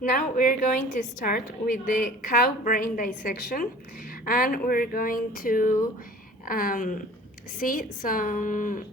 Now we're going to start with the cow brain dissection, and we're going to see some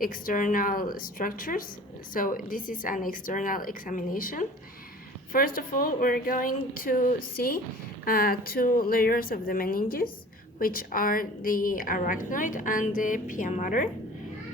external structures. So this is an external examination. First of all, we're going to see two layers of the meninges, which are the arachnoid and the pia mater.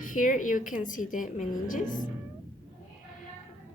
Here you can see the meninges.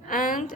And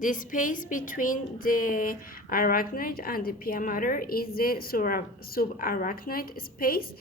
the space between the arachnoid and the pia mater is the subarachnoid space,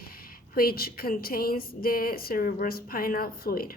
which contains the cerebrospinal fluid.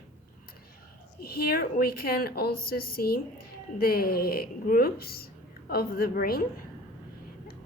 Here we can also see the groups of the brain,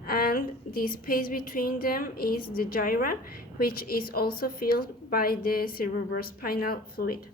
and the space between them is the gyra, which is also filled by the cerebrospinal fluid.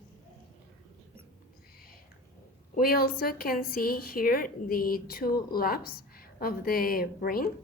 We also can see here the two lobes of the brain.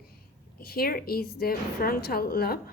Here is the frontal lobe.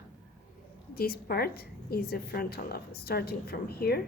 This part is the frontal lobe. Starting from here,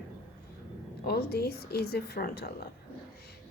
all this is the frontal lobe.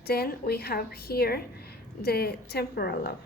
Then we have here the temporal lobe.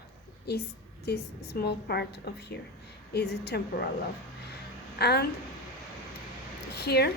Is this small part of here is the temporal lobe. And here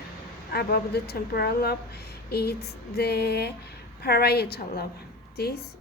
above the temporal lobe it's the parietal lobe. This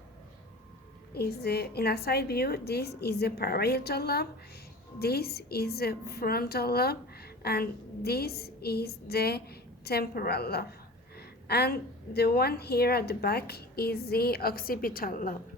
is in a side view, this is the parietal lobe, this is the frontal lobe, and this is the temporal lobe. And the one here at the back is the occipital lobe.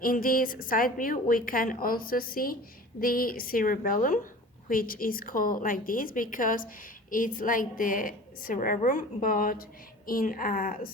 In this side view, we can also see the cerebellum, which is called like this because it's like the cerebrum, but in a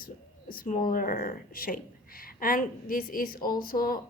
smaller shape. And this is also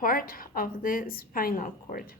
part of the spinal cord.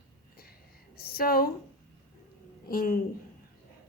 So in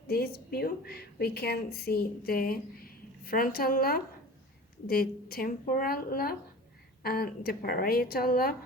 this view, we can see the frontal lobe, the temporal lobe, and the parietal lobe,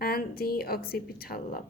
and the occipital lobe.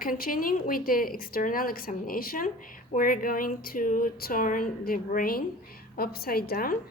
Continuing with the external examination, we're going to turn the brain upside down,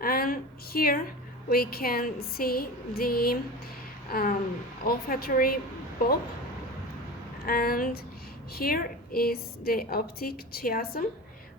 and here we can see the olfactory bulb, and here is the optic chiasm,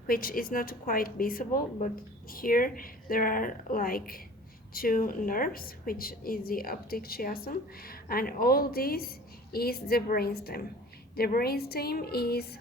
which is not quite visible, but here there are like two nerves, which is the optic chiasm, and all this is the brainstem. The brainstem is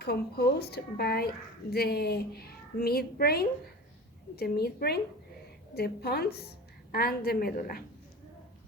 composed by the midbrain, the pons, and the medulla.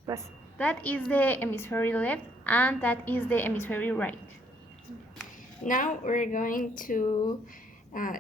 Pues that is the hemisphere left and that is the hemisphere right. Now we're going to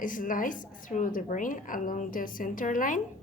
slice through the brain along the center line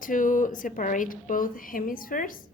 to separate both hemispheres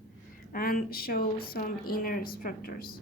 and show some inner structures.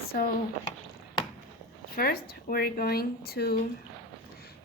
So first we're going to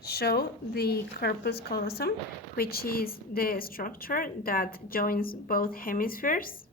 show the corpus callosum, which is the structure that joins both hemispheres,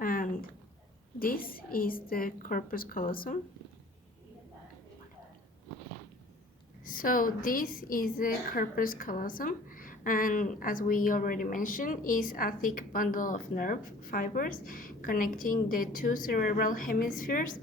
and this is the corpus callosum. So this is the corpus callosum, and as we already mentioned, is a thick bundle of nerve fibers connecting the two cerebral hemispheres,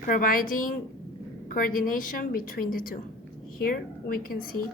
providing coordination between the two. Here we can see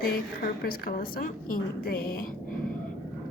the corpus callosum in the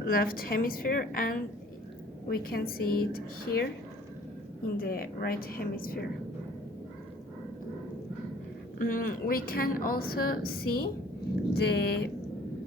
left hemisphere, and we can see it here in the right hemisphere. We can also see the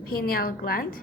pineal gland,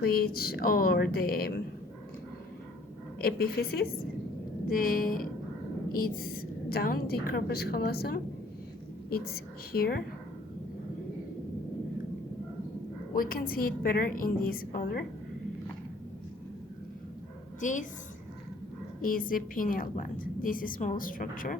which, or the epiphysis, the it's down the corpus callosum, it's here. We can see it better in this other. This is the pineal gland. This small structure,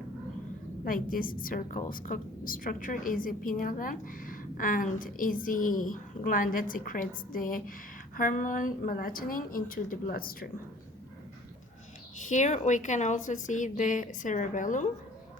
like this circle structure, is the pineal gland, and is the gland that secretes the hormone melatonin into the bloodstream. Here we can also see the cerebellum.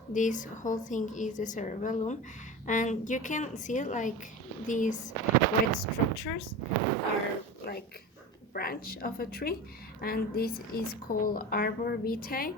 This whole thing is the cerebellum, and you can see like these white structures are like branch of a tree, and this is called arbor vitae,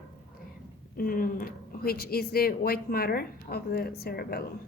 which is the white matter of the cerebellum.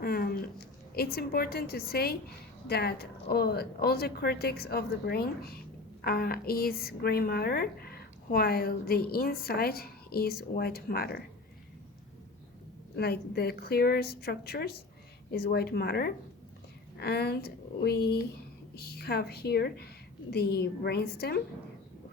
Um, it's important to say that all the cortex of the brain is gray matter, while the inside is white matter. Like the clearer structures is white matter, and we have here the brainstem,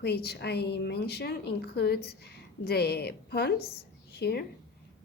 which I mentioned includes the pons here.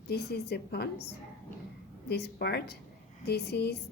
This is the pons, this part. This is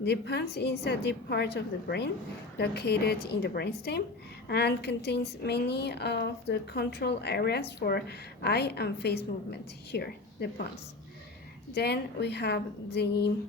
the pons is a deep part of the brain located in the brainstem and contains many of the control areas for eye and face movement. Here, the pons. Then we have the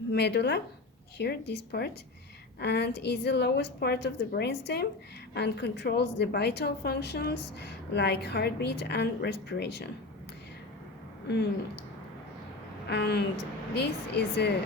medulla, here, this part, and is the lowest part of the brainstem and controls the vital functions like heartbeat and respiration. And this is the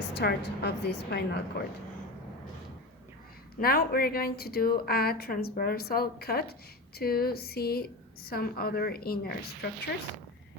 start of the spinal cord. Now we're going to do a transversal cut to see some other inner structures.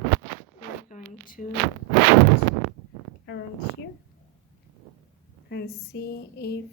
We're going to cut around here and see if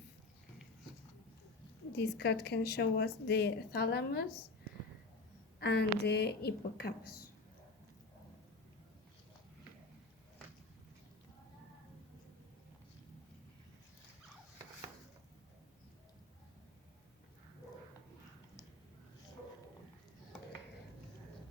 this cut can show us the thalamus and the hippocampus.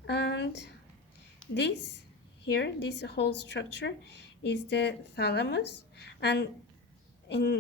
And this here, this whole structure is the thalamus, and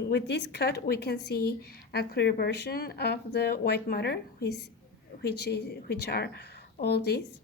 with this cut we can see a clear version of the white matter, which are all these,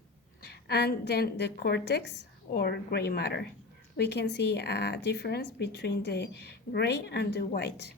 and then the cortex or gray matter. We can see a difference between the gray and the white.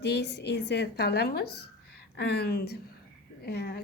This is the thalamus, and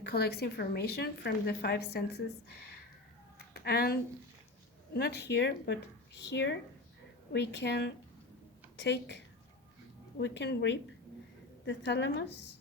collects information from the five senses, and not here but here we can rip the thalamus.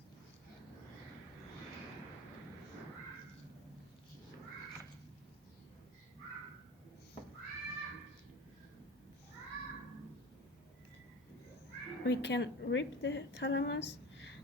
We can rip the thalamus,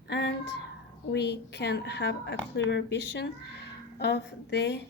and we can have a clearer vision of the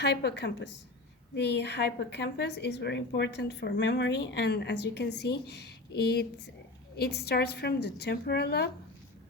hippocampus. The hippocampus is very important for memory, and as you can see, it starts from the temporal lobe,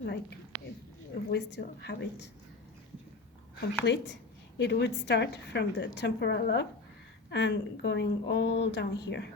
like if we still have it complete, it would start from the temporal lobe and going all down here.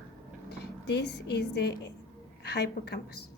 This is the hippocampus.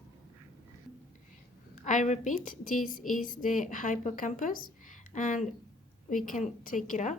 I repeat, this is the hippocampus, and we can take it off,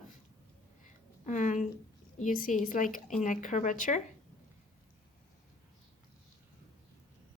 and you see it's like in a curvature.